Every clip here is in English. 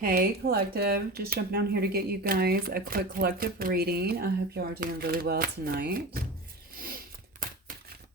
Hey, collective. Just jumping on here to get you guys a quick collective reading. I hope you are doing really well tonight.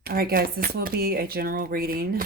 All right, guys, this will be a general reading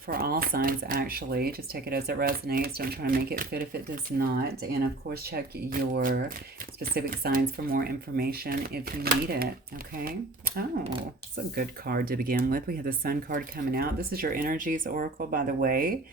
for all signs, actually. Just take it as it resonates. Don't try to make it fit if it does not. And, of course, check your specific signs for more information if you need it, okay? Oh, it's a good card to begin with. We have the Sun card coming out. This is your energies oracle, by the way.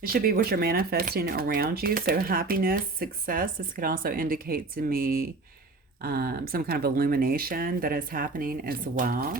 It should be what you're manifesting around you. So happiness, success. This could also indicate to me some kind of illumination that is happening as well.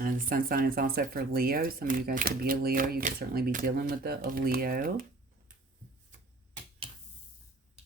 The sun sign is also for Leo. Some of you guys could be a Leo. You could certainly be dealing with a Leo.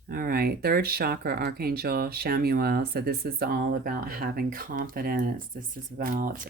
All right, third chakra, Archangel Chamuel. So this is all about having confidence. This is about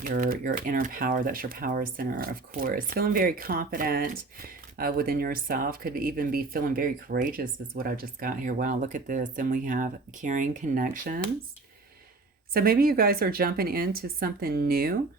your inner power. That's your power center, of course. Feeling very confident within yourself. Could even be feeling very courageous is what I just got here. Wow, look at this. Then we have caring connections. So maybe you guys are jumping into something new.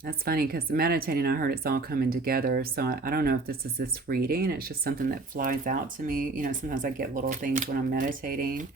That's funny because meditating, I heard it's all coming together. So I don't know if this is this reading. It's just something that flies out to me. You know, sometimes I get little things when I'm meditating.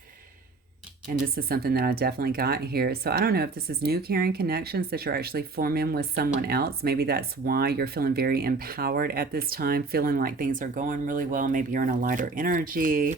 And this is something that I definitely got here. So I don't know if this is new caring connections that you're actually forming with someone else. Maybe that's why you're feeling very empowered at this time, feeling like things are going really well. Maybe you're in a lighter energy.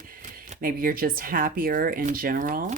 Maybe you're just happier in general.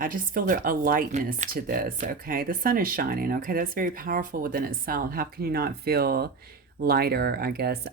I just feel there a lightness to this, okay? The sun is shining, okay? That's very powerful within itself. How can you not feel lighter, I guess,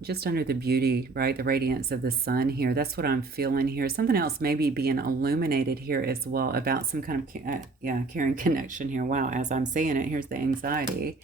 just under the beauty, right? The radiance of the sun here. That's what I'm feeling here. Something else maybe being illuminated here as well about some kind of, caring connection here. Wow, as I'm saying it, here's the anxiety.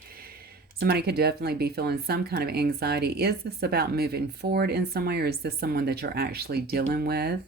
Somebody could definitely be feeling some kind of anxiety. Is this about moving forward in some way, or is this someone that you're actually dealing with?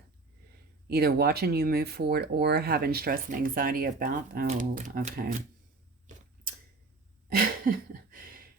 Either watching you move forward or having stress and anxiety about, oh, okay.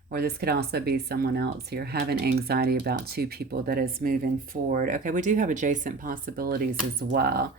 Or this could also be someone else here having anxiety about two people that is moving forward. Okay, we do have adjacent possibilities as well.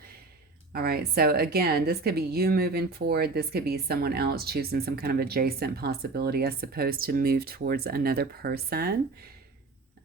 All right, so again, this could be you moving forward. This could be someone else choosing some kind of adjacent possibility, I suppose, to move towards another person.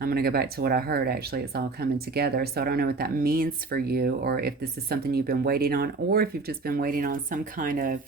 I'm going to go back to what I heard. Actually, it's all coming together. So I don't know what that means for you, or if this is something you've been waiting on, or if you've just been waiting on some kind of,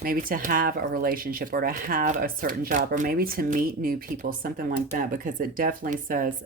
maybe to have a relationship or to have a certain job, or maybe to meet new people, something like that, because it definitely says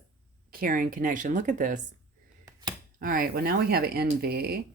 caring connection. Look at this. All right, well, now we have envy.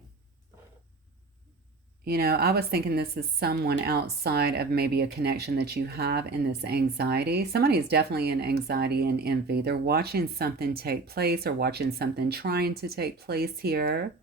You know, I was thinking this is someone outside of maybe a connection that you have in this anxiety. Somebody is definitely in anxiety and envy. They're watching something take place or watching something trying to take place here.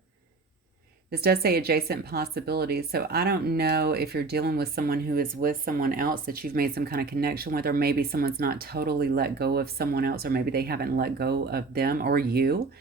This does say adjacent possibilities. So I don't know if you're dealing with someone who is with someone else that you've made some kind of connection with, or maybe someone's not totally let go of someone else, or maybe they haven't let go of them or you,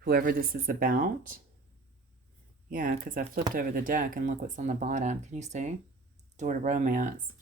whoever this is about. Yeah, because I flipped over the deck and look what's on the bottom. Can you see? Door to romance.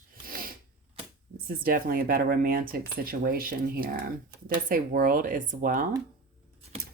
This is definitely about a romantic situation here. It does say world as well.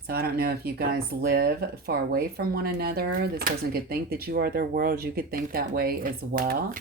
So I don't know if you guys live far away from one another. This person could think that you are their world. You could think that way as well.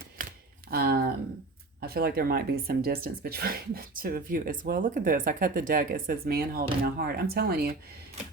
I feel like there might be some distance between the two of you as well. Look at this. I cut the deck. It says man holding a heart. I'm telling you.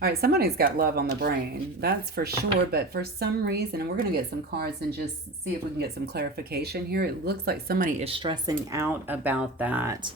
All right, somebody's got love on the brain. That's for sure. But for some reason, and we're going to get some cards and just see if we can get some clarification here. It looks like somebody is stressing out about that.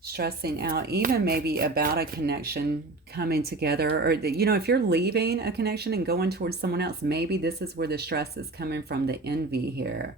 Stressing out even maybe about a connection coming together, or you know, if you're leaving a connection and going towards someone else, maybe this is where the stress is coming from, the envy here.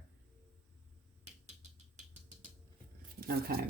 Okay.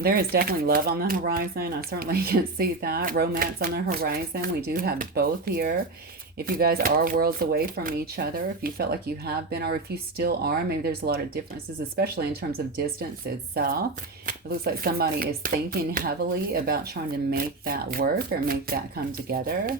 There is definitely love on the horizon. I certainly can see that. Romance on the horizon. We do have both here. If you guys are worlds away from each other, if you felt like you have been, or if you still are, maybe there's a lot of differences, especially in terms of distance itself. It looks like somebody is thinking heavily about trying to make that work or make that come together.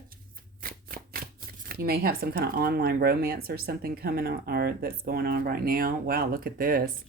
You may have some kind of online romance or something coming on, or that's going on right now. Wow, look at this.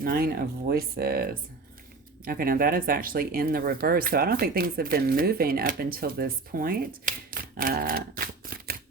9 of Voices. Okay, now that is actually in the reverse. So I don't think things have been moving up until this point.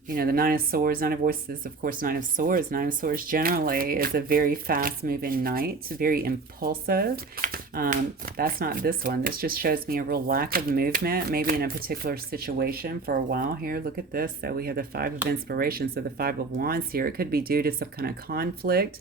You know, the Nine of Swords, Nine of Voices, of course, Nine of Swords. Nine of Swords generally is a very fast-moving knight, very impulsive. That's not this one. This just shows me a real lack of movement, maybe in a particular situation for a while here. Look at this. So we have the Five of Inspiration, so the Five of Wands here. It could be due to some kind of conflict.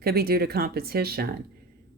Could be due to competition.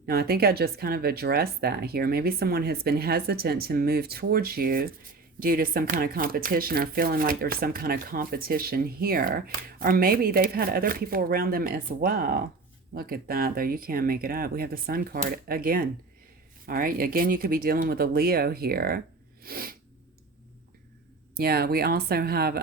Now, I think I just kind of addressed that here. Maybe someone has been hesitant to move towards you due to some kind of competition, or feeling like there's some kind of competition here. Or maybe they've had other people around them as well. Look at that, though. You can't make it up. We have the Sun card again. All right, again, you could be dealing with a Leo here. Yeah, we also have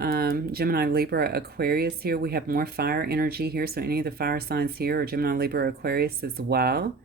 Gemini, Libra, Aquarius here. We have more fire energy here, so any of the fire signs here are Gemini, Libra, Aquarius as well.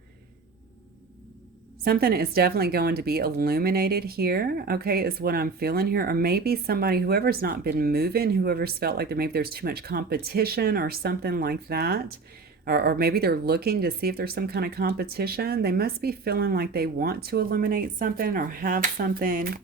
Something is definitely going to be illuminated here, okay, is what I'm feeling here. Or maybe somebody, whoever's not been moving, whoever's felt like maybe there's too much competition or something like that. Or maybe they're looking to see if there's some kind of competition. They must be feeling like they want to illuminate something or have something.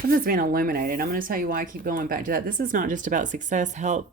Something's being illuminated. I'm going to tell you why I keep going back to that. This is not just about success, health,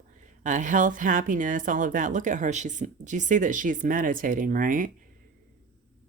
happiness, all of that. Look at her. Do you see that she's meditating, right?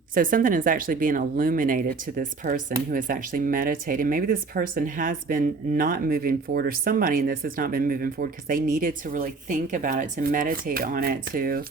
So something is actually being illuminated to this person who is actually meditating. Maybe this person has been not moving forward, or somebody in this has not been moving forward because they needed to really think about it, to meditate on it, to,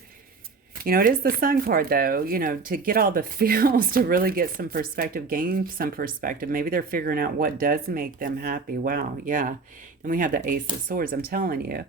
you know, it is the Sun card though, you know, to get all the feels, to really get some perspective, gain some perspective. Maybe they're figuring out what does make them happy. Wow, yeah. And we have the Ace of Swords. I'm telling you,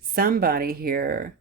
somebody here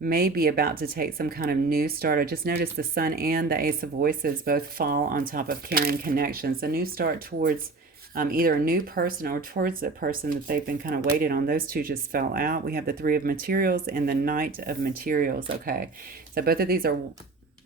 may be about to take some kind of new start. I just noticed the Sun and the Ace of Voices both fall on top of carrying connections. A new start towards either a new person or towards a person that they've been kind of waiting on. Those two just fell out. We have the Three of Materials and the Knight of Materials. Okay, so both of these are,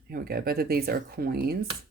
here we go, both of these are Queens.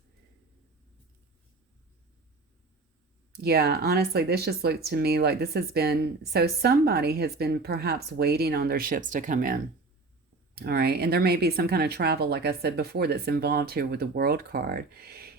Yeah, honestly, this just looked to me like this has been, so somebody has been perhaps waiting on their ships to come in. All right, and there may be some kind of travel, like I said before, that's involved here with the World card.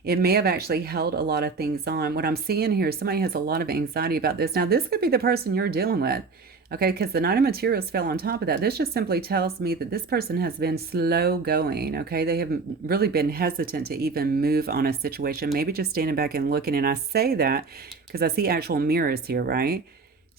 It may have actually held a lot of things on. What I'm seeing here is somebody has a lot of anxiety about this. Now, this could be the person you're dealing with, okay, because the Knight of Materials fell on top of that. This just simply tells me that this person has been slow going, okay? They haven't really been hesitant to even move on a situation, maybe just standing back and looking. And I say that because I see actual mirrors here, right?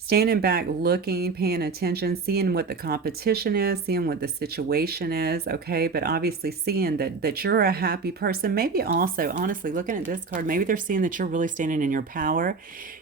Standing back, looking, paying attention, seeing what the competition is, seeing what the situation is, okay? But obviously seeing that you're a happy person. Maybe also, honestly, looking at this card, maybe they're seeing that you're really standing in your power.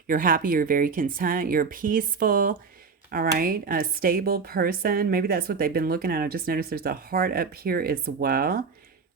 You're happy, you're very content, you're peaceful, all right? A stable person. Maybe that's what they've been looking at. I just noticed there's a heart up here as well.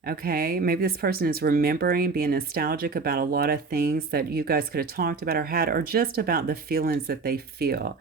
Okay, maybe this person is remembering, being nostalgic about a lot of things that you guys could have talked about or had, or just about the feelings that they feel.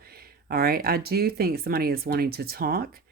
All right, I do think somebody is wanting to talk.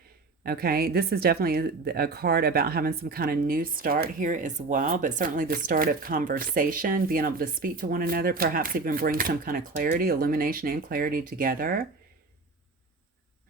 Okay, this is definitely a card about having some kind of new start here as well, but certainly the start of conversation, being able to speak to one another, perhaps even bring some kind of clarity, illumination and clarity together.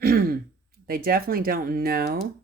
They definitely don't know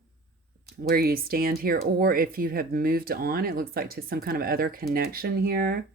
where you stand here, or if you have moved on, it looks like, to some kind of other connection here.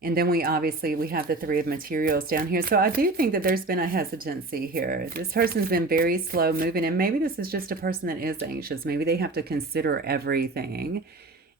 And then we have the Three of Materials down here. So I do think that there's been a hesitancy here. This person's been very slow moving, and maybe this is just a person that is anxious. Maybe they have to consider everything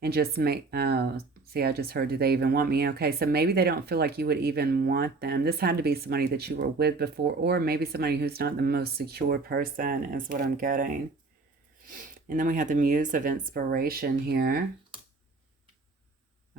and just make, oh, see, I just heard, do they even want me? Okay, so maybe they don't feel like you would even want them. This had to be somebody that you were with before, or maybe somebody who's not the most secure person is what I'm getting. And then we have the Muse of Inspiration here.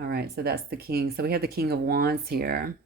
All right, so that's the King. So we have the King of Wands here.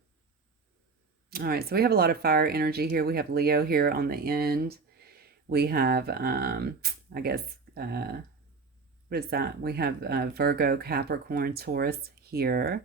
All right, so we have a lot of fire energy here. We have Leo here on the end. We have, I guess, what is that? We have Virgo, Capricorn, Taurus here.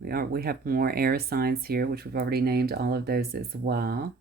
We have more air signs here, which we've already named all of those as well.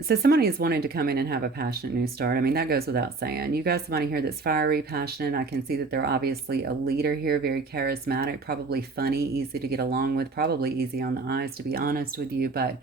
So somebody is wanting to come in and have a passionate new start. I mean, that goes without saying. You got somebody here that's fiery, passionate. I can see that they're obviously a leader here, very charismatic, probably funny, easy to get along with, probably easy on the eyes, to be honest with you. But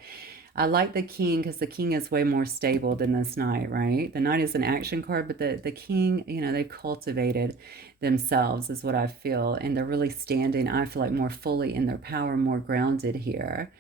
I like the King because the King is way more stable than this Knight, right? The Knight is an action card, but the King, you know, they've cultivated themselves is what I feel. And they're really standing, I feel like, more fully in their power, more grounded here.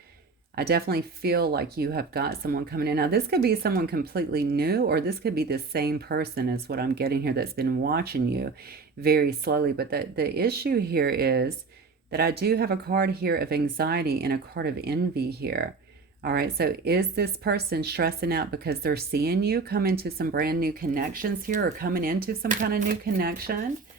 I definitely feel like you have got someone coming in. Now, this could be someone completely new, or this could be the same person as what I'm getting here that's been watching you very slowly. But the issue here is that I do have a card here of anxiety and a card of envy here. All right, so is this person stressing out because they're seeing you come into some brand new connections here, or coming into some kind of new connection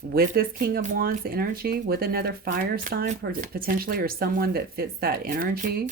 with this King of Wands energy, with another fire sign potentially, or someone that fits that energy?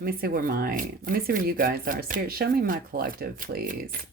Let me see where you guys are. Spirit, show me my collective, please.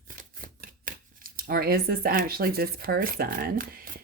Or is this actually this person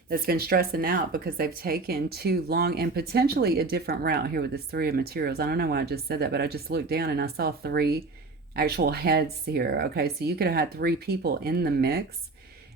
that's been stressing out because they've taken too long and potentially a different route here with this Three of Materials? I don't know why I just said that, but I just looked down and I saw 3 actual heads here. Okay, so you could have had 3 people in the mix.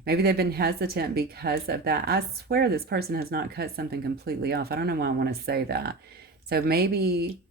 Maybe they've been hesitant because of that. I swear this person has not cut something completely off. I don't know why I want to say that. So maybe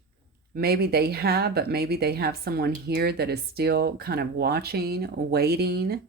they have, but maybe they have someone here that is still kind of watching, waiting,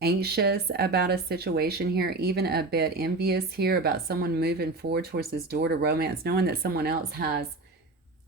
anxious about a situation here, even a bit envious here about someone moving forward towards this door to romance, knowing that someone else has,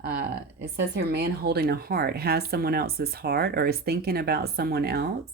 it says here, man holding a heart, has someone else's heart, or is thinking about someone else.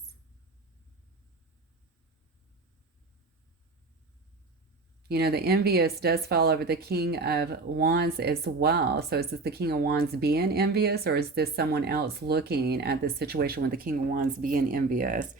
You know, the envious does fall over the King of Wands as well. So is this the King of Wands being envious, or is this someone else looking at this situation with the King of Wands being envious?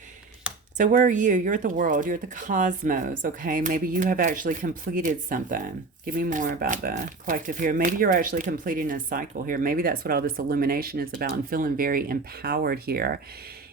So where are you? You're at the world. You're at the cosmos, okay? Maybe you have actually completed something. Give me more about the collective here. Maybe you're actually completing a cycle here. Maybe that's what all this illumination is about, and feeling very empowered here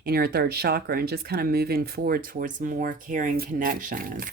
in your 3rd chakra, and just kind of moving forward towards more caring connections.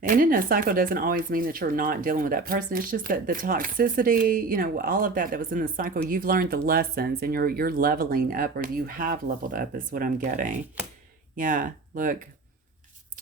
Ending a cycle doesn't always mean that you're not dealing with that person. It's just that the toxicity, you know, all of that was in the cycle, you've learned the lessons, and you're leveling up, or you have leveled up is what I'm getting. Yeah, look,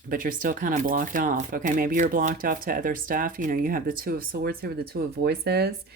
but you're still kind of blocked off. Okay, maybe you're blocked off to other stuff. You know, you have the Two of Swords here with the Two of Voices.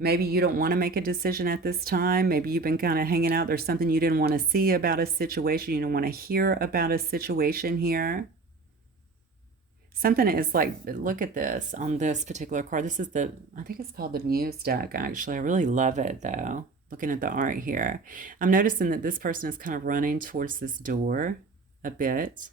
Maybe you don't want to make a decision at this time. Maybe you've been kind of hanging out. There's something you didn't want to see about a situation. You don't want to hear about a situation here. Something is like, look at this on this particular card. This is I think it's called the Muse deck, actually. I really love it, though, looking at the art here. I'm noticing that this person is kind of running towards this door a bit.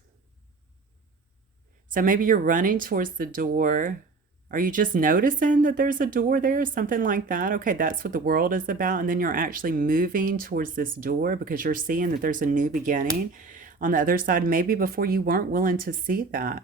So maybe you're running towards the door. Are you just noticing that there's a door there? Something like that. Okay, that's what the world is about. And then you're actually moving towards this door because you're seeing that there's a new beginning on the other side. Maybe before you weren't willing to see that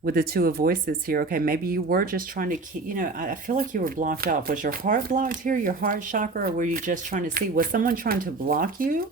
with the Two of Voices here. Okay, maybe you were just trying to keep, you know, I feel like you were blocked off. Was your heart blocked here, your heart chakra, or were you just trying to see? Was someone trying to block you?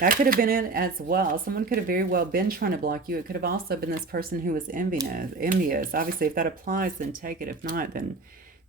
That could have been it as well. Someone could have very well been trying to block you. It could have also been this person who was envious. Obviously, if that applies, then take it. If not, then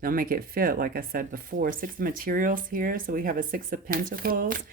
don't make it fit, like I said before. 6 of Materials here. So we have a 6 of Pentacles.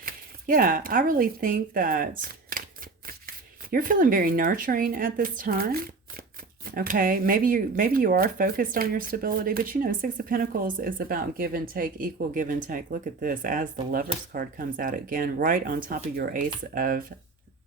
Yeah, I really think that you're feeling very nurturing at this time. Okay, maybe you are focused on your stability, but you know, 6 of Pentacles is about give and take, equal give and take. Look at this as the Lover's card comes out again, right on top of your Ace of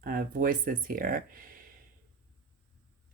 Voices here.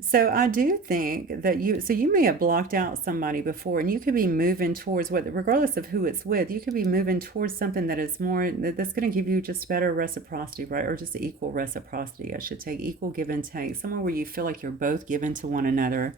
So I do think that you may have blocked out somebody before, and you could be moving towards regardless of who it's with, you could be moving towards something that is more, that's going to give you just better reciprocity, right? Or just equal reciprocity, I should take, equal give and take, somewhere where you feel like you're both giving to one another,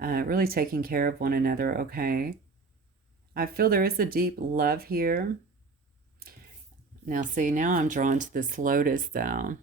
really taking care of one another, okay? I feel there is a deep love here. Now see, now I'm drawn to this Lotus though.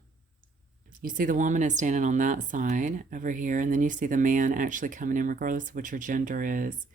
You see the woman is standing on that side over here, and then you see the man actually coming in, regardless of what your gender is.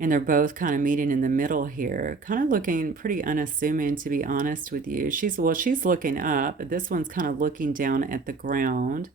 And they're both kind of meeting in the middle here, kind of looking pretty unassuming, to be honest with you. She's looking up. This one's kind of looking down at the ground.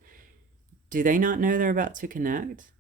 Do they not know they're about to connect?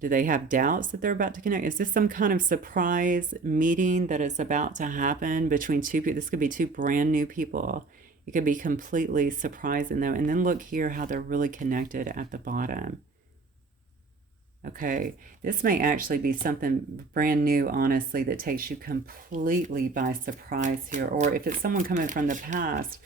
Do they have doubts that they're about to connect? Is this some kind of surprise meeting that is about to happen between 2 people? This could be 2 brand new people. It could be completely surprising though. And then look here how they're really connected at the bottom. Okay, this may actually be something brand new, honestly, that takes you completely by surprise here. Or if it's someone coming from the past,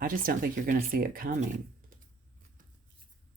I just don't think you're going to see it coming.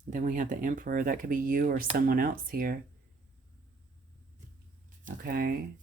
Then we have the Emperor. That could be you or someone else here. Okay.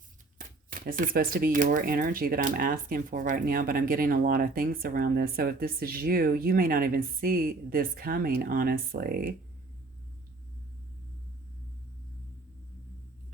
This is supposed to be your energy that I'm asking for right now, but I'm getting a lot of things around this. So if this is you, you may not even see this coming, honestly.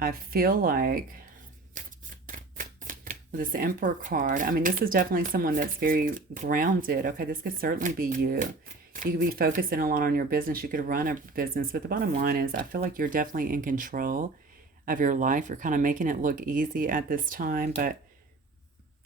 I feel like with this Emperor card, I mean, this is definitely someone that's very grounded. Okay, this could certainly be you. You could be focusing a lot on your business. You could run a business. But the bottom line is, I feel like you're definitely in control of your life. You're kind of making it look easy at this time. But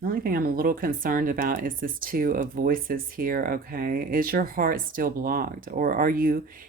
the only thing I'm a little concerned about is this Two of Voices here, okay? Is your heart still blocked? Or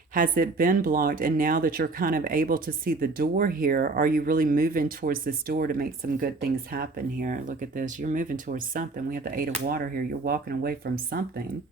has it been blocked, and now that you're kind of able to see the door here, are you really moving towards this door to make some good things happen here? Look at this. You're moving towards something. We have the Eight of Water here. You're walking away from something.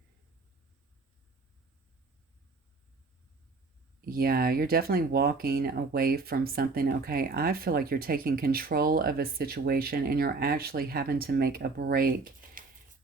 Yeah, you're definitely walking away from something. Okay, I feel like you're taking control of a situation and you're actually having to make a break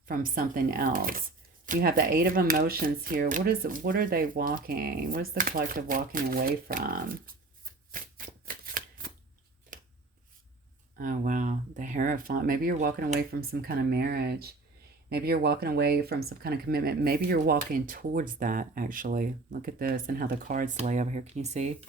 from something else. You have the Eight of Emotions here. What are they walking? What's the collective walking away from? Oh, wow. The Hierophant. Maybe you're walking away from some kind of marriage. Maybe you're walking away from some kind of commitment. Maybe you're walking towards that, actually. Look at this and how the cards lay over here. Can you see?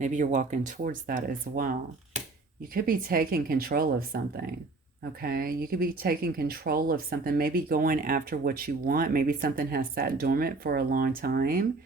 Maybe you're walking towards that as well. You could be taking control of something, okay? You could be taking control of something, maybe going after what you want. Maybe something has sat dormant for a long time.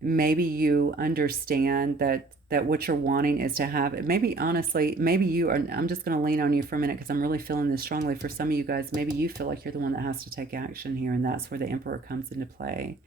Maybe you understand that what you're wanting is to have, maybe honestly, maybe you are, I'm just going to lean on you for a minute because I'm really feeling this strongly. For some of you guys, maybe you feel like you're the one that has to take action here, and that's where the Emperor comes into play.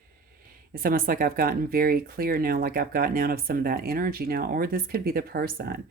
It's almost like I've gotten very clear now, like I've gotten out of some of that energy now, or this could be the person.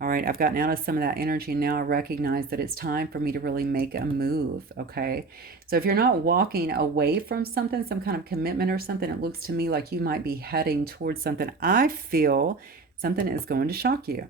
All right, I've gotten out of some of that energy and now I recognize that it's time for me to really make a move, okay? So if you're not walking away from something, some kind of commitment or something, it looks to me like you might be heading towards something. I feel something is going to shock you.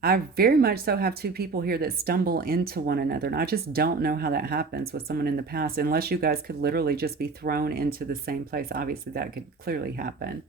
I very much so have two people here that stumble into one another, and I just don't know how that happens with someone in the past, unless you guys could literally just be thrown into the same place. Obviously, that could clearly happen.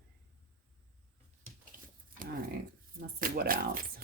All right, let's see what else.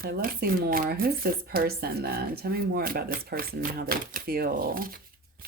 So let's see more. Who's this person then? Tell me more about this person and how they feel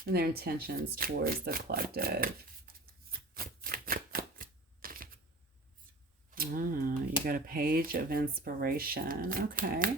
and their intentions towards the collective. You got a Page of Inspiration. Okay.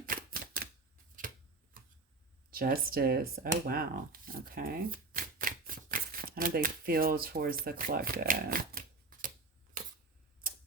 Justice. Oh, wow. Okay. How do they feel towards the collective?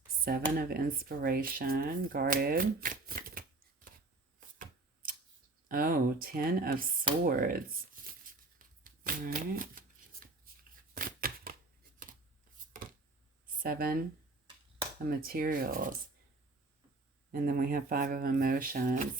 Seven of Inspiration. Guarded. Oh, Ten of Swords. All right. Seven of Materials. And then we have Five of Emotions.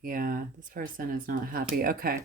Yeah, this person is not happy. Okay.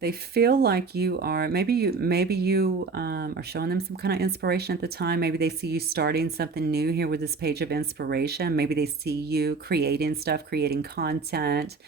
They feel like you are, maybe you are showing them some kind of inspiration at the time. Maybe they see you starting something new here with this Page of Inspiration. Maybe they see you creating stuff, creating content.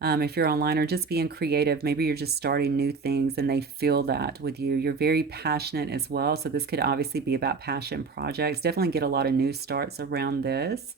If you're online or just being creative, maybe you're just starting new things and they feel that with you. You're very passionate as well. So this could obviously be about passion projects. Definitely get a lot of new starts around this.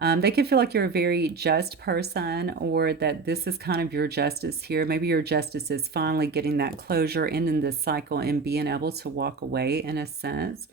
They could feel like you're a very just person, or that this is kind of your justice here. Maybe your justice is finally getting that closure, ending this cycle and being able to walk away in a sense,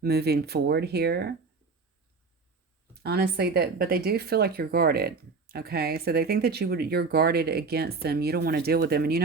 moving forward here. Honestly, but they do feel like you're guarded. Okay, so they think that you're guarded against them. You don't want to deal with them. And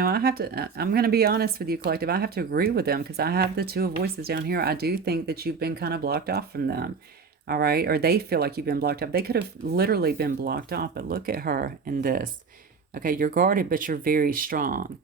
I'm going to be honest with you, collective. I have to agree with them because I have the Two of Voices down here. I do think that you've been kind of blocked off from them. All right, or they feel like you've been blocked off. They could have literally been blocked off, but look at her in this. Okay, you're guarded, but you're very strong.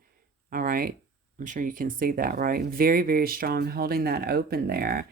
All right, I'm sure you can see that, right? Very, very strong, holding that open there.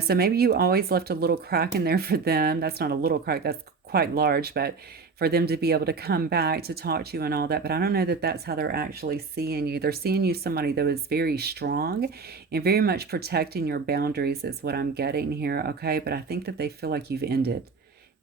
So maybe you always left a little crack in there for them. That's not a little crack, that's quite large, but for them to be able to come back to talk to you and all that. But I don't know that that's how they're actually seeing you. They're seeing you somebody that is very strong and very much protecting your boundaries is what I'm getting here, okay? But I think that they feel like you've ended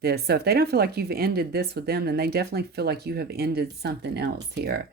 this. So if they don't feel like you've ended this with them, then they definitely feel like you have ended something else here.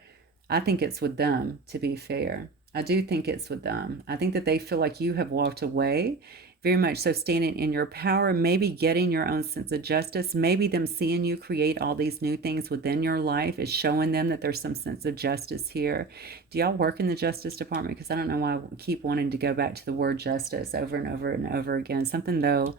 I think it's with them, to be fair. I do think it's with them. I think that they feel like you have walked away very much so standing in your power, maybe getting your own sense of justice, maybe them seeing you create all these new things within your life is showing them that there's some sense of justice here. Do y'all work in the Justice Department? Because I don't know why I keep wanting to go back to the word justice over and over and over again. Something, though,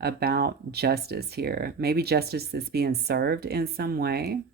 about justice here. Maybe justice is being served in some way,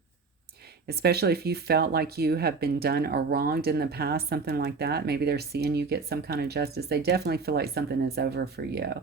especially if you felt like you have been done or wronged in the past, something like that. Maybe they're seeing you get some kind of justice. They definitely feel like something is over for you.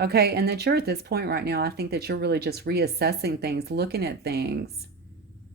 Okay, and that you're at this point right now, I think that you're really just reassessing things, looking at things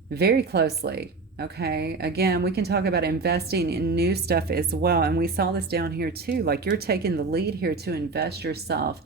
very closely. Okay, again, we can talk about investing in new stuff as well. And we saw this down here too. Like you're taking the lead here to invest yourself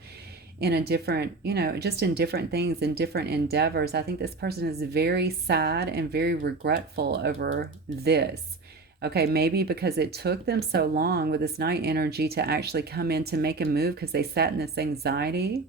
in a different, just in different things, in different endeavors. I think this person is very sad and very regretful over this. Okay, maybe because it took them so long with this Knight energy to actually come in to make a move because they sat in this anxiety.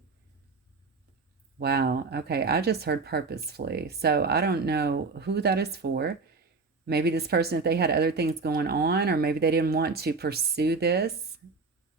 Wow, okay, I just heard purposefully. So I don't know who that is for. Maybe this person, if they had other things going on, or maybe they didn't want to pursue this.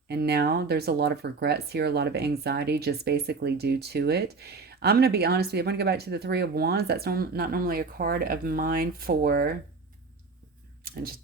And now there's a lot of regrets here, a lot of anxiety just basically due to it. I'm going to be honest with you. I'm going to go back to the Three of Wands. That's not normally a card of mine for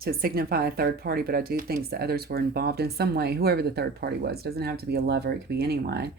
to signify a third party, but I do think that others were involved in some way, whoever the third party was. It doesn't have to be a lover. It could be anyone.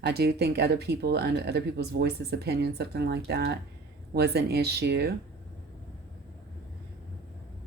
I do think other people and other people's voices, opinions, something like that was an issue.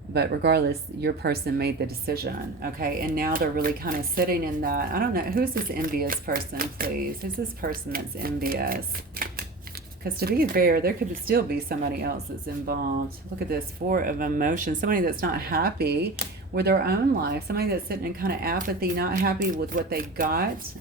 But regardless, your person made the decision, okay? And now they're really kind of sitting in that. I don't know. Who's this envious person, please? Who's this person that's envious? Because to be fair, there could still be somebody else that's involved. Look at this, Four of Emotions. Somebody that's not happy with their own life. Somebody that's sitting in kind of apathy, not happy with what they got.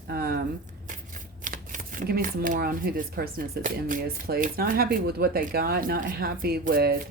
Give me some more on who this person is that's envious, please. Not happy with what they got. Not happy with...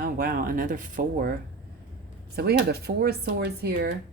Oh, wow, another four. So we have the Four of Swords here.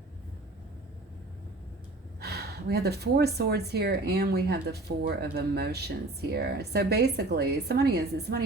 We have the Four of Swords here, and we have the Four of Emotions here. So basically, somebody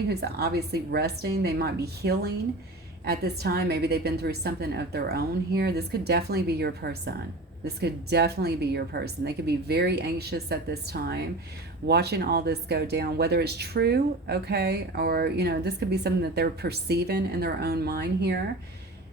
who's obviously resting. They might be healing at this time. Maybe they've been through something of their own here. This could definitely be your person. This could definitely be your person. They could be very anxious at this time, watching all this go down, whether it's true, okay, or, this could be something that they're perceiving in their own mind here.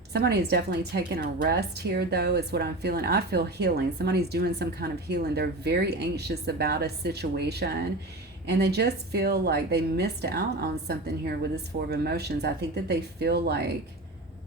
Somebody is definitely taking a rest here, though, is what I'm feeling. I feel healing. Somebody's doing some kind of healing. They're very anxious about a situation, and they just feel like they missed out on something here with this Four of Emotions. I think that they feel like,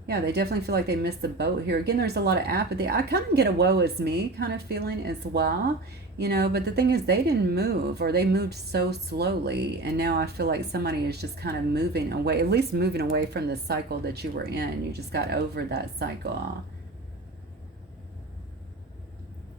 yeah, they definitely feel like they missed the boat here. Again, there's a lot of apathy. I kind of get a woe is me kind of feeling as well, but the thing is they didn't move, or they moved so slowly, and now I feel like somebody is just kind of moving away, at least moving away from the cycle that you were in. You just got over that cycle.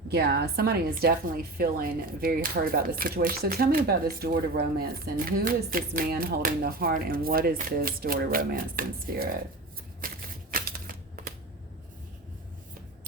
Yeah, somebody is definitely feeling very hurt about this situation. So tell me about this door to romance, and who is this man holding the heart, and what is this door to romance in spirit?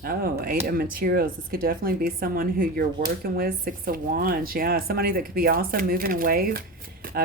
Oh, Eight of Materials. This could definitely be someone who you're working with. Six of Wands. Yeah, somebody that could be also moving away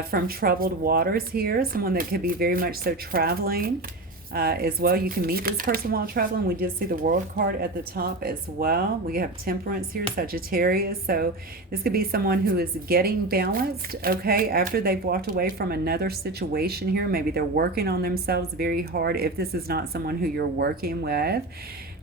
from troubled waters here. Someone that could be very much so traveling as well. You can meet this person while traveling. We did see the World card at the top as well. We have Temperance here, Sagittarius. So this could be someone who is getting balanced, okay, after they've walked away from another situation here. Maybe they're working on themselves very hard. If this is not someone who you're working with,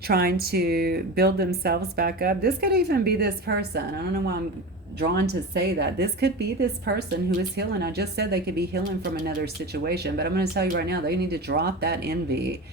trying to build themselves back up. This could even be this person. I don't know why I'm drawn to say that. This could be this person who is healing. I just said they could be healing from another situation, but I'm going to tell you right now, they need to drop that envy.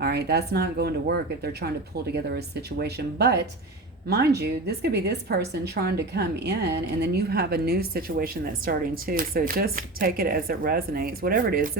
All right, that's not going to work if they're trying to pull together a situation. But mind you, this could be this person trying to come in, and then you have a new situation that's starting too. So just take it as it resonates. Whatever it is,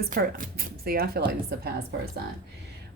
see, I feel like this is a past person.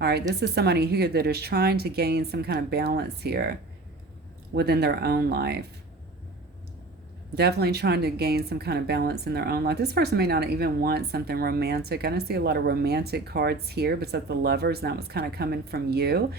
All right, this is somebody here that is trying to gain some kind of balance here within their own life. Definitely trying to gain some kind of balance in their own life. This person may not even want something romantic. I don't see a lot of romantic cards here besides the Lovers, and that was kind of coming from you.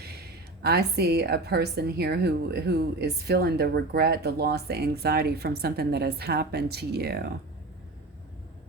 I see a person here who is feeling the regret, the loss, the anxiety from something that has happened to you.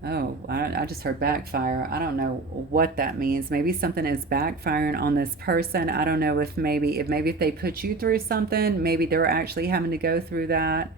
Oh, I just heard backfire. I don't know what that means. Maybe something is backfiring on this person. I don't know if maybe if they put you through something, maybe they're actually having to go through that.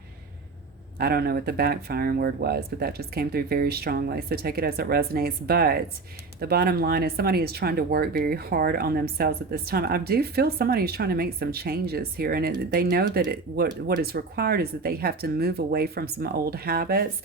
I don't know what the backfiring word was, but that just came through very strongly. So take it as it resonates. But the bottom line is somebody is trying to work very hard on themselves at this time. I do feel somebody is trying to make some changes here, and they know that what is required is that they have to move away from some old habits,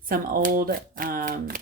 some old,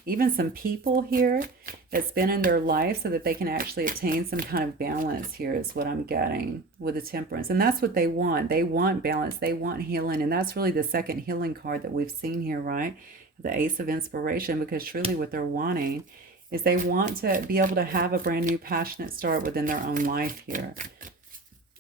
even some people here that's been in their life, so that they can actually attain some kind of balance here, is what I'm getting with the temperance. And that's what they want. They want balance. They want healing. And that's really the second healing card that we've seen here, right? The Ace of Inspiration, because truly what they're wanting is they want to be able to have a brand new passionate start within their own life here.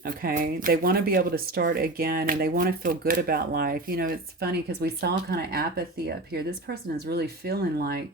Okay, they want to be able to start again, and they want to feel good about life. You know, it's funny because we saw kind of apathy up here. This person is really feeling like,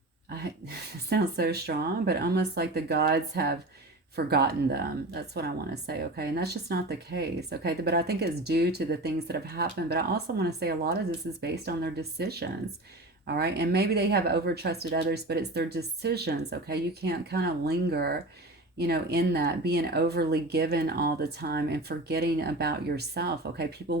it sounds so strong, but almost like the gods have forgotten them. That's what I want to say, okay? And that's just not the case, okay? But I think it's due to the things that have happened. But I also want to say a lot of this is based on their decisions, all right? And maybe they have over-trusted others, but it's their decisions, okay? You can't kind of linger, you know, in that, being overly given all the time and forgetting about yourself, okay? People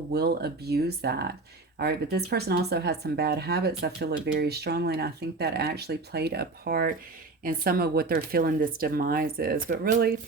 will abuse that. All right, but this person also has some bad habits. I feel it very strongly, and I think that actually played a part in some of what they're feeling this demise is. But really,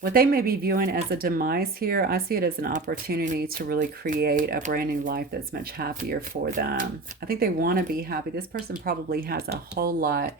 what they may be viewing as a demise here, I see it as an opportunity to really create a brand new life that's much happier for them. I think they want to be happy. This person probably has a whole lot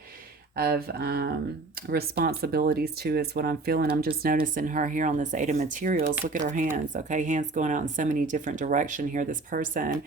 of responsibilities too, is what I'm feeling. I'm just noticing her here on this Eight of Materials. Look at her hands, okay? Hands going out in so many different directions here. This person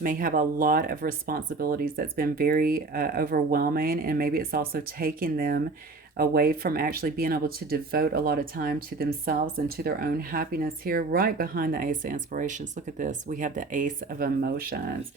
may have a lot of responsibilities that's been very overwhelming, and maybe it's also taking them away from actually being able to devote a lot of time to themselves and to their own happiness here. Right behind the Ace of Inspirations, look at this. We have the Ace of Emotions.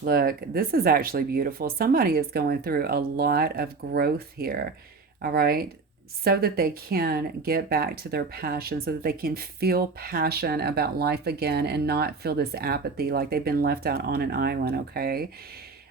Look, this is actually beautiful. Somebody is going through a lot of growth here, all right? So that they can get back to their passion, so that they can feel passion about life again and not feel this apathy like they've been left out on an island, okay?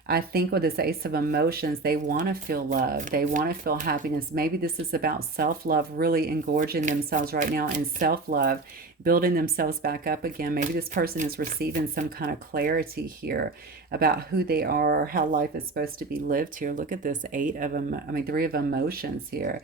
I think with this Ace of Emotions, they want to feel love. They want to feel happiness. Maybe this is about self-love, really engorging themselves right now in self-love, building themselves back up again. Maybe this person is receiving some kind of clarity here about who they are or how life is supposed to be lived here. Look at this Three of Emotions here.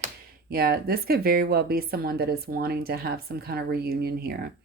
Yeah, this could very well be someone that is wanting to have some kind of reunion here.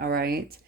All right.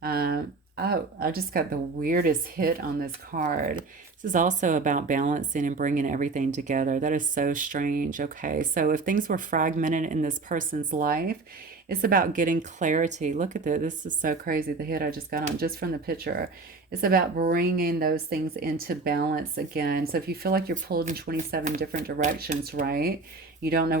Oh, I just got the weirdest hit on this card. This is also about balancing and bringing everything together. That is so strange. Okay, so if things were fragmented in this person's life, it's about getting clarity. Look at this. This is so crazy, the hit I just got on just from the picture. It's about bringing those things into balance again. So if you feel like you're pulled in 27 different directions, right? You don't know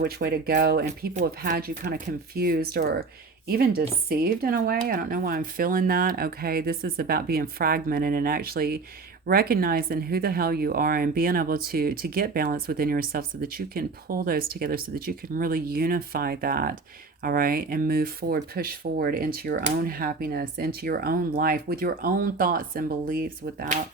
which way to go, and people have had you kind of confused or even deceived in a way. I don't know why I'm feeling that. Okay, this is about being fragmented and actually recognizing who the hell you are and being able to get balance within yourself, so that you can pull those together, so that you can really unify that, all right, and move forward, push forward into your own happiness, into your own life, with your own thoughts and beliefs, without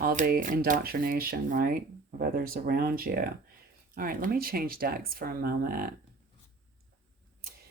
all the indoctrination, right, of others around you. All right, let me change decks for a moment.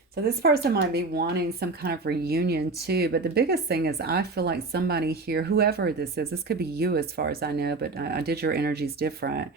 So this person might be wanting some kind of reunion too, but the biggest thing is I feel like somebody here, whoever this could be you as far as I know, but I did your energies different.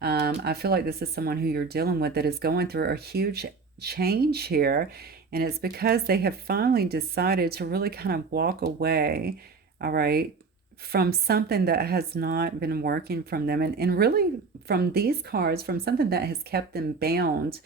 I feel like this is someone who you're dealing with that is going through a huge change here, and it's because they have finally decided to really kind of walk away, all right, from something that has not been working from them, and really from these cards, from something that has kept them bound,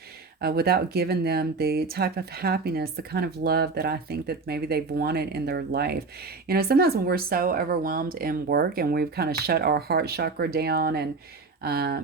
without giving them the type of happiness, the kind of love that I think that maybe they've wanted in their life. You know, sometimes when we're so overwhelmed in work and we've kind of shut our heart chakra down, and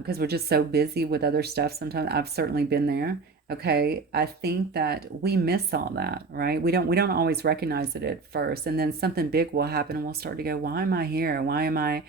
because we're just so busy with other stuff, sometimes I've certainly been there. Okay, I think that we miss all that, right? We don't always recognize it at first, and then something big will happen and we'll start to go, why am I here? Why am I,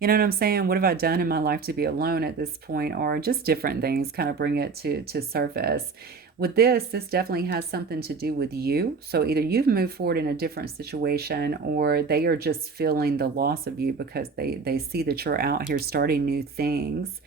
you know what I'm saying? What have I done in my life to be alone at this point? Or just different things kind of bring it to surface. With this definitely has something to do with you. So either you've moved forward in a different situation, or they are just feeling the loss of you because they see that you're out here starting new things.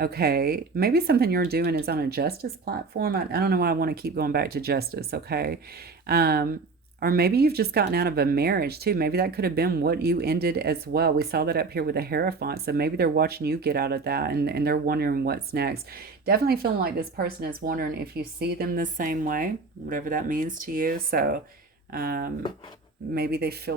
Okay, maybe something you're doing is on a justice platform. I don't know why I want to keep going back to justice. Okay, um, or maybe you've just gotten out of a marriage too. Maybe that could have been what you ended as well. We saw that up here with the Hierophant. So maybe they're watching you get out of that, and they're wondering what's next. Definitely feeling like this person is wondering if you see them the same way, whatever that means to you. So um, maybe they feel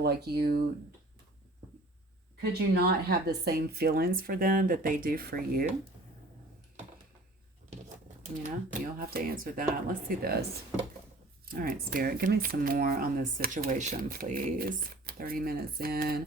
like you could you not have the same feelings for them that they do for you? You know, you'll have to answer that. Let's see this. All right, Spirit, give me some more on this situation, please. 30 minutes in.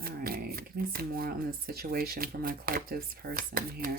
All right, give me some more on this situation for my collective's person here.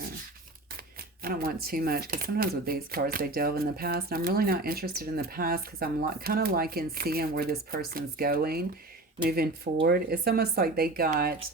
I don't want too much because sometimes with these cards, they delve in the past. I'm really not interested in the past because I'm kind of like in seeing where this person's going, moving forward. It's almost like they got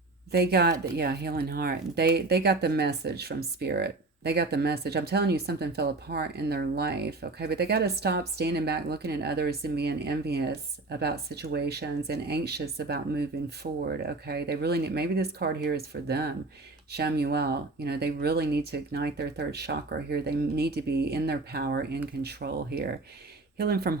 yeah, healing heart. They got the message from Spirit. They got the message. I'm telling you, something fell apart in their life, okay? But they got to stop standing back, looking at others and being envious about situations and anxious about moving forward, okay? They really need, maybe this card here is for them. Shamuel, you know, they really need to ignite their third chakra here. They need to be in their power, in control here. Healing from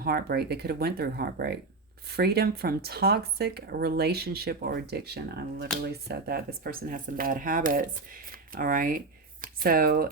heartbreak. They could have went through heartbreak. Freedom from toxic relationship or addiction. I literally said that. This person has some bad habits. All right. So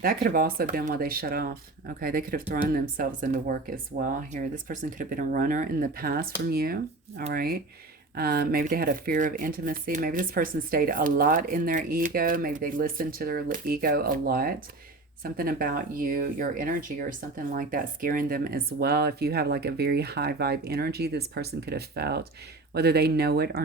that could have also been why they shut off. Okay. They could have thrown themselves into work as well here. This person could have been a runner in the past from you. All right. Maybe they had a fear of intimacy. Maybe this person stayed a lot in their ego. Maybe they listened to their ego a lot. Something about you, your energy or something like that scaring them as well. If you have like a very high vibe energy, this person could have felt, whether they know it or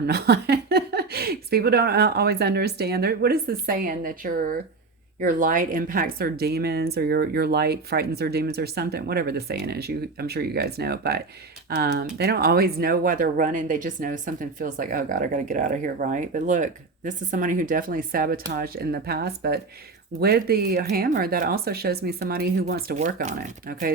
not. Because people don't always understand. What is the saying that your light impacts their demons, or your light frightens their demons or something, whatever the saying is. I'm sure you guys know, but they don't always know why they're running. They just know something feels like, oh God, I got to get out of here, right? But look, this is somebody who definitely sabotaged in the past, but with the hammer, that also shows me somebody who wants to work on it. Okay,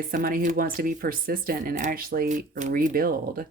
somebody who wants to be persistent and actually rebuild.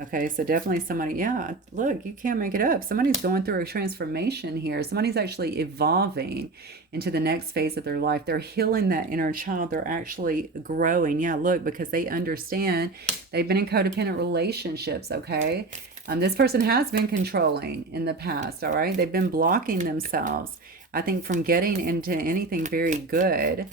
Okay, so definitely somebody, yeah, look, you can't make it up. Somebody's going through a transformation here. Somebody's actually evolving into the next phase of their life. They're healing that inner child. They're actually growing. Yeah, look, because they understand they've been in codependent relationships, okay? This person has been controlling in the past, all right? They've been blocking themselves, I think, from getting into anything very good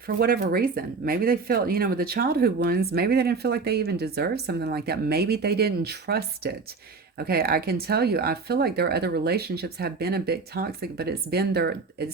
for whatever reason. Maybe they felt, you know, with the childhood wounds, maybe they didn't feel like they even deserved something like that. Maybe they didn't trust it. Okay, I can tell you, I feel like their other relationships have been a bit toxic, but it's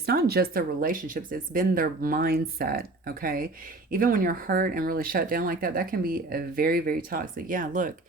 not just their relationships, it's been their mindset, okay? Even when you're hurt and really shut down like that, that can be a very, very toxic. Yeah, look,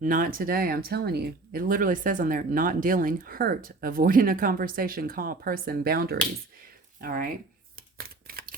not today, I'm telling you. It literally says on there, not dealing, hurt, avoiding a conversation, call, person, boundaries. All right.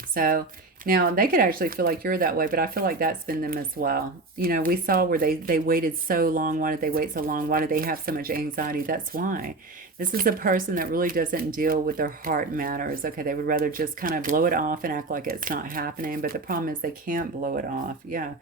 So now they could actually feel like you're that way, but I feel like that's been them as well. You know, we saw where they waited so long. Why did they wait so long? Why did they have so much anxiety? That's why. This is a person that really doesn't deal with their heart matters. Okay, they would rather just kind of blow it off and act like it's not happening. But the problem is they can't blow it off. Yeah.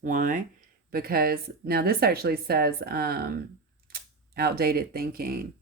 Why? Because now this actually says outdated thinking.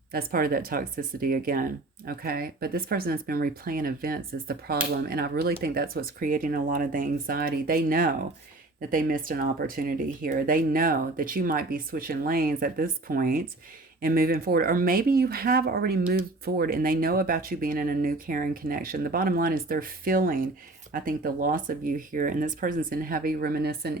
That's part of that toxicity again, okay? But this person has been replaying events is the problem, and I really think that's what's creating a lot of the anxiety. They know that they missed an opportunity here. They know that you might be switching lanes at this point and moving forward, or maybe you have already moved forward and they know about you being in a new caring connection. The bottom line is they're feeling, I think, the loss of you here, and this person's in heavy reminiscent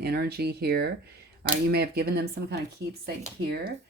energy here. Or you may have given them some kind of keepsake here.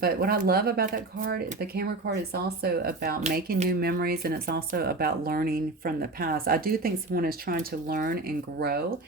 But what I love about that card, the camera card, is also about making new memories, and it's also about learning from the past. I do think someone is trying to learn and grow.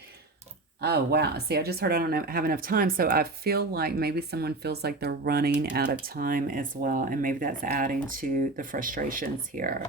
Oh, wow. See, I just heard I don't have enough time. So I feel like maybe someone feels like they're running out of time as well. And maybe that's adding to the frustrations here.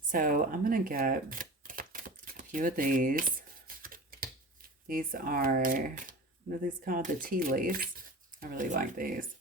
So I'm going to get a few of these. These are, what are these called? The tea leaves. I really like these.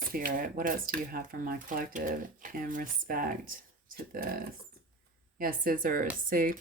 Spirit, what else do you have from my collective in respect to this? Yeah, scissors. See,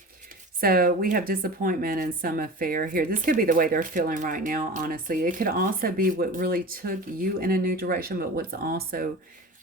So we have disappointment in some affair here. This could be the way they're feeling right now, honestly. It could also be what really took you in a new direction, but what's also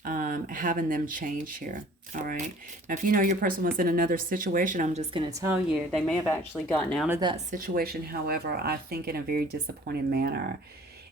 having them change here. All right. Now, if you know your person was in another situation, I'm just going to tell you they may have actually gotten out of that situation. However, I think in a very disappointed manner.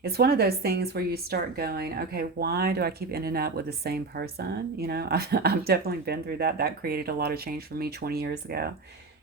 It's one of those things where you start going, okay, why do I keep ending up with the same person? You know, I've definitely been through that. That created a lot of change for me 20 years ago.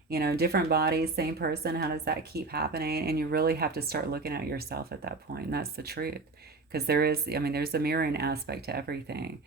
You know, different bodies, same person. How does that keep happening? And you really have to start looking at yourself at that point. And that's the truth. Because there is, I mean, there's a mirroring aspect to everything.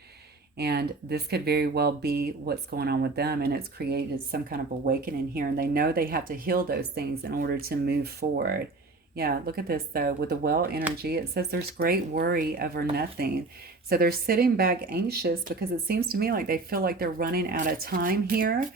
And this could very well be what's going on with them. And it's created some kind of awakening here. And they know they have to heal those things in order to move forward. Yeah, look at this though. With the well energy, it says there's great worry over nothing. So they're sitting back anxious because it seems to me like they feel like they're running out of time here.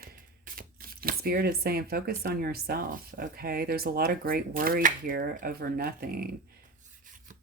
The Spirit is saying focus on yourself, okay? There's a lot of great worry here over nothing.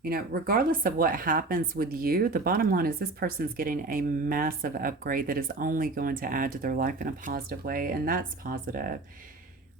You know, regardless of what happens with you, the bottom line is this person's getting a massive upgrade that is only going to add to their life in a positive way, and that's positive.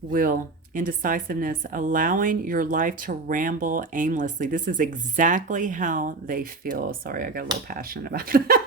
Will, indecisiveness, allowing your life to ramble aimlessly. This is exactly how they feel. Sorry, I got a little passionate about that.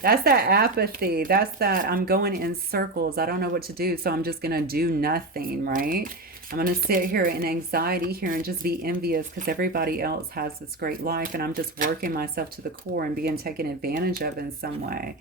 That's that apathy. That's that I'm going in circles. I don't know what to do, so I'm just going to do nothing, right? I'm going to sit here in anxiety here and just be envious because everybody else has this great life and I'm just working myself to the core and being taken advantage of in some way.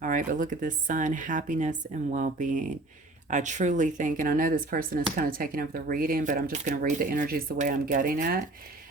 All right, but look at this sun, happiness and well-being. I truly think, and I know this person is kind of taking over the reading, but I'm just going to read the energies the way I'm getting it.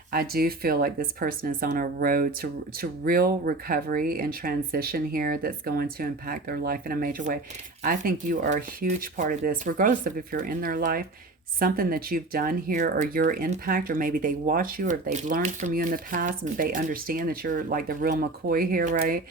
I do feel like this person is on a road to real recovery and transition here that's going to impact their life in a major way. I think you are a huge part of this, regardless of if you're in their life, something that you've done here or your impact, or maybe they watch you or if they've learned from you in the past and they understand that you're like the real McCoy here, right?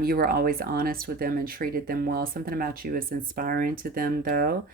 You were always honest with them and treated them well. Something about you is inspiring to them, though.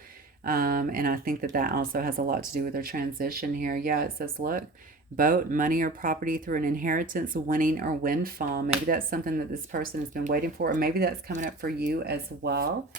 And I think that that also has a lot to do with their transition here. Yeah, it says, look, boat, money or property through an inheritance, winning or windfall. Maybe that's something that this person has been waiting for, or maybe that's coming up for you as well.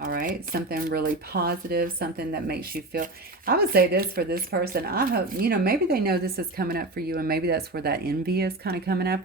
All right, something really positive, something that makes you feel, I would say this for this person, I hope, you know, maybe they know this is coming up for you and maybe that's where that envy is kind of coming up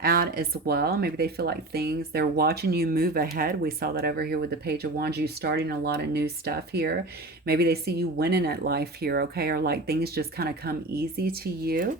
out as well. Maybe they feel like things, they're watching you move ahead. We saw that over here with the Page of Wands, you starting a lot of new stuff here. Maybe they see you winning at life here, okay? Or like things just kind of come easy to you,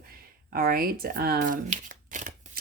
all right? And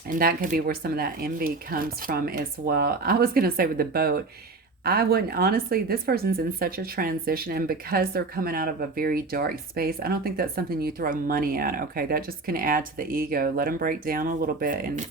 that could be where some of that envy comes from as well. I was going to say with the boat, I wouldn't, honestly, this person's in such a transition, and because they're coming out of a very dark space, I don't think that's something you throw money at, okay? That just can add to the ego. Let them break down a little bit, and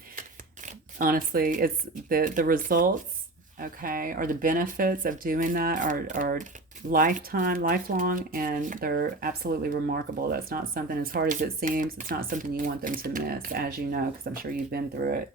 honestly, it's the results, okay, or the benefits of doing that are lifelong, and they're absolutely remarkable. That's not something, as hard as it seems, it's not something you want them to miss, as you know, because I'm sure you've been through it.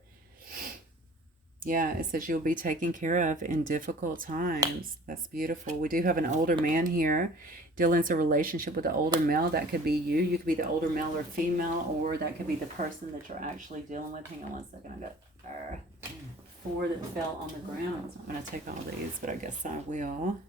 Yeah, it says you'll be taken care of in difficult times. That's beautiful. We do have an older man here. Dylan's a relationship with an older male. That could be you. You could be the older male or female, or that could be the person that you're actually dealing with. Hang on one second. I got 4 that fell on the ground. I'm going to take all these, but I guess I will.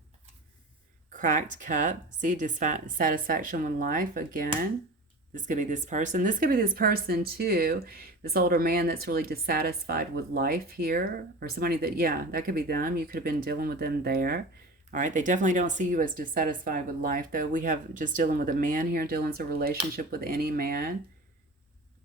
Cracked cup. See, dissatisfaction with life again. This could be this person. This could be this person too. This older man that's really dissatisfied with life here. Or somebody that, yeah, that could be them. You could have been dealing with them there. All right. They definitely don't see you as dissatisfied with life, though. We have just dealing with a man here. Dylan's a relationship with any man.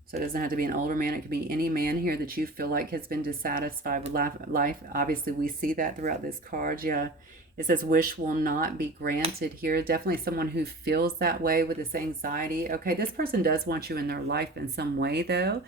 So it doesn't have to be an older man. It could be any man here that you feel like has been dissatisfied with life. Obviously, we see that throughout this card. Yeah. It says wish will not be granted here. Definitely someone who feels that way with this anxiety. Okay, this person does want you in their life in some way, though.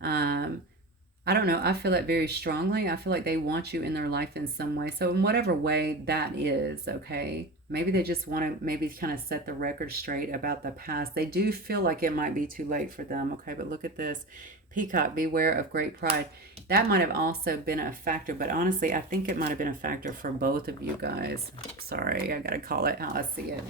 I don't know. I feel it very strongly. I feel like they want you in their life in some way. So in whatever way that is, okay, maybe they just want to maybe kind of set the record straight about the past. They do feel like it might be too late for them, okay? But look at this. Peacock, beware of great pride. That might have also been a factor, but honestly, I think it might have been a factor for both of you guys. Sorry, I got to call it how I see it.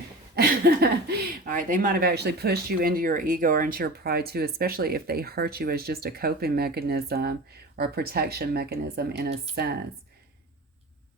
All right, they might have actually pushed you into your ego or into your pride too, especially if they hurt you as just a coping mechanism or a protection mechanism in a sense.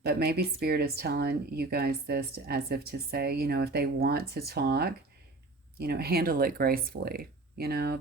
But maybe Spirit is telling you guys this as if to say, if they want to talk, handle it gracefully,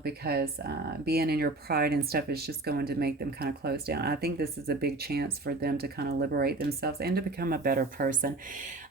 because being in your pride and stuff is just going to make them kind of close down. I think this is a big chance for them to kind of liberate themselves and to become a better person.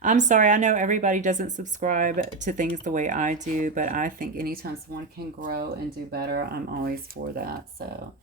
I'm sorry, I know everybody doesn't subscribe to things the way I do, but I think anytime someone can grow and do better, I'm always for that. So,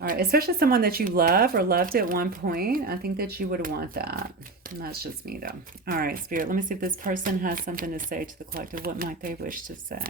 all right, especially someone that you love or loved at one point, I think that you would want that. And that's just me, though. All right, Spirit, let me see if this person has something to say to the collective. What might they wish to say?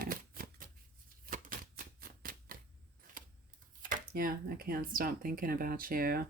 Yeah, I can't stop thinking about you.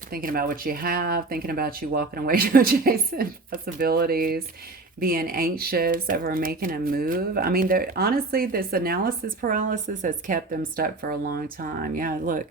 Thinking about what you have, thinking about you walking away to chasing possibilities, being anxious over making a move. I mean, honestly, this analysis paralysis has kept them stuck for a long time. Yeah, look,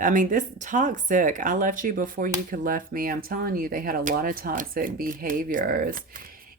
I mean, this toxic, I left you before you could left me. I'm telling you, they had a lot of toxic behaviors.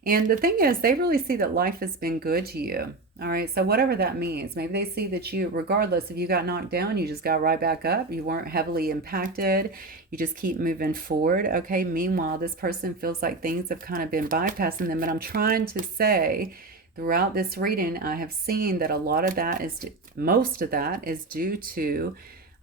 And the thing is, they really see that life has been good to you. All right, so whatever that means, maybe they see that you, regardless if you got knocked down, you just got right back up. You weren't heavily impacted. You just keep moving forward. Okay, meanwhile, this person feels like things have kind of been bypassing them. But I'm trying to say, throughout this reading, I have seen that a lot of that is, most of that is due to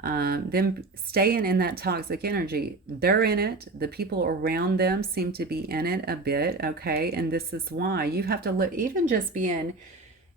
them staying in that toxic energy. They're in it. The people around them seem to be in it a bit. Okay, and this is why you have to look, even just being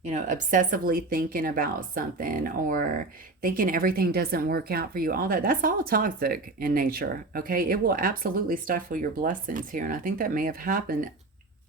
obsessively thinking about something or thinking everything doesn't work out for you, all that's all toxic in nature. Okay, it will absolutely stifle your blessings here. And I think that may have happened.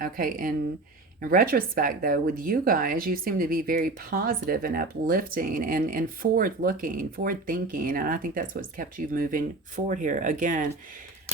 Okay, in retrospect, though, with you guys, you seem to be very positive and uplifting and forward looking, forward thinking. And I think that's what's kept you moving forward here. Again,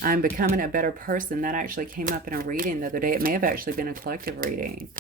I'm becoming a better person. That actually came up in a reading the other day. It may have actually been a collective reading.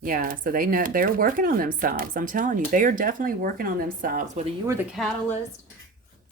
Yeah, so they know they're working on themselves. I'm telling you, they are definitely working on themselves. Whether you were the catalyst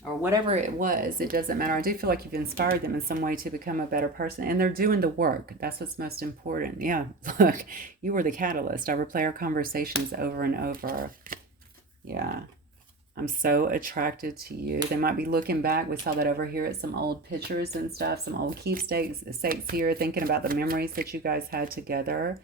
or whatever it was, it doesn't matter. I do feel like you've inspired them in some way to become a better person, and they're doing the work. That's what's most important. Yeah, look, you were the catalyst. I replay our conversations over and over. Yeah, I'm so attracted to you. They might be looking back. We saw that over here at some old pictures and stuff, some old keepsakes here, thinking about the memories that you guys had together.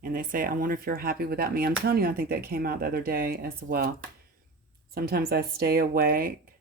And they say, I wonder if you're happy without me. I'm telling you, I think that came out the other day as well. Sometimes I stay awake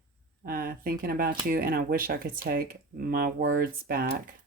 thinking about you, and I wish I could take my words back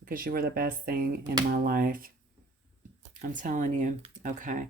because you were the best thing in my life. I'm telling you. Okay.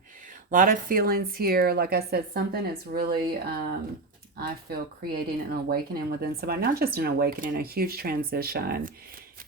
A lot of feelings here. Like I said, something is really, I feel, creating an awakening within somebody. Not just an awakening, a huge transition.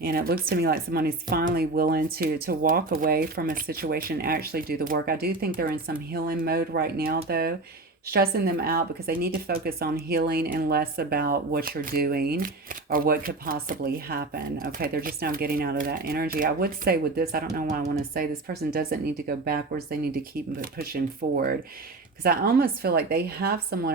And it looks to me like someone is finally willing to walk away from a situation and actually do the work. I do think they're in some healing mode right now, though. Stressing them out because they need to focus on healing and less about what you're doing or what could possibly happen. Okay, they're just now getting out of that energy. I would say with this, I don't know why I want to say this person doesn't need to go backwards. They need to keep pushing forward. Because I almost feel like they have someone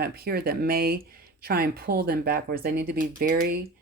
up here that may try and pull them backwards. They need to be very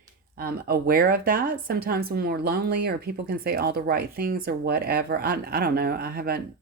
aware of that. Sometimes when we're lonely or people can say all the right things or whatever, I don't know. I haven't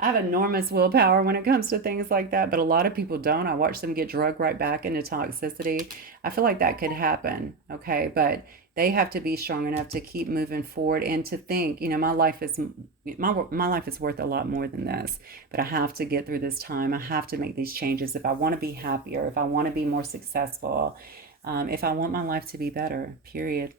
I have enormous willpower when it comes to things like that, but a lot of people don't. I watch them get drugged right back into toxicity. I feel like that could happen. Okay, but they have to be strong enough to keep moving forward and to think, my life is worth a lot more than this, but I have to get through this time. I have to make these changes if I want to be happier, if I want to be more successful, if I want my life to be better, period.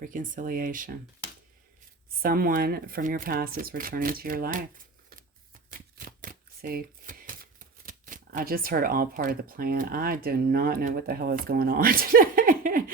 Reconciliation. Someone from your past is returning to your life. See, I just heard all part of the plan. I do not know what the hell is going on today.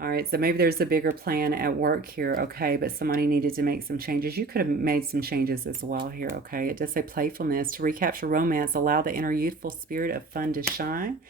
All right, so maybe there's a bigger plan at work here, okay, but somebody needed to make some changes. You could have made some changes as well here, okay? It does say playfulness. To recapture romance, allow the inner youthful spirit of fun to shine.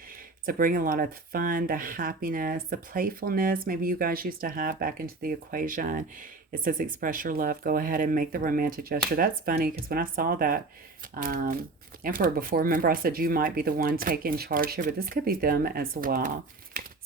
So bring a lot of fun, the happiness, the playfulness maybe you guys used to have back into the equation. It says express your love. Go ahead and make the romantic gesture. That's funny because when I saw that Emperor before, remember I said you might be the one taking charge here, but this could be them as well.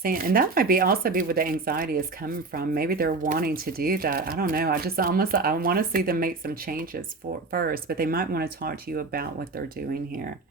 And that might also be where the anxiety is coming from. Maybe they're wanting to do that. I don't know. I want to see them make some changes first, but they might want to talk to you about what they're doing here.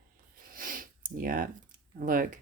Yeah. Look,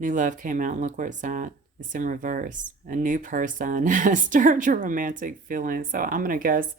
new love came out and look where it's at. It's in reverse. A new person stirred your romantic feelings. So I'm going to guess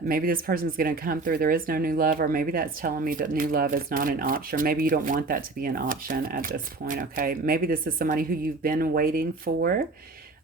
maybe this person's going to come through. There is no new love, or maybe that's telling me that new love is not an option. Maybe you don't want that to be an option at this point, okay? Maybe this is somebody who you've been waiting for,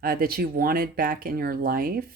that you wanted back in your life.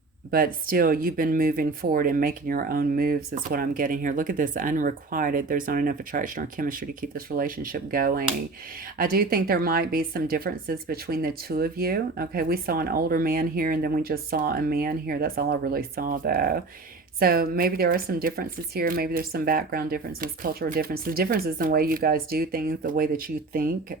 But still, you've been moving forward and making your own moves is what I'm getting here. Look at this, unrequited. There's not enough attraction or chemistry to keep this relationship going. I do think there might be some differences between the two of you. Okay, we saw an older man here, and then we just saw a man here. That's all I really saw, though. So maybe there are some differences here. Maybe there's some background differences, cultural differences, differences in the way you guys do things, the way that you think,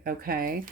okay,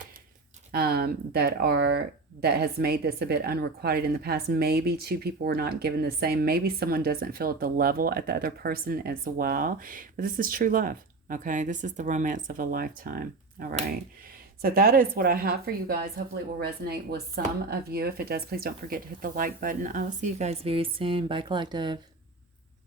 that has made this a bit unrequited in the past. Maybe two people were not given the same. Maybe someone doesn't feel at the level at the other person as well. But this is true love, okay? This is the romance of a lifetime, all right? So that is what I have for you guys. Hopefully it will resonate with some of you. If it does, please don't forget to hit the like button. I will see you guys very soon. Bye, Collective.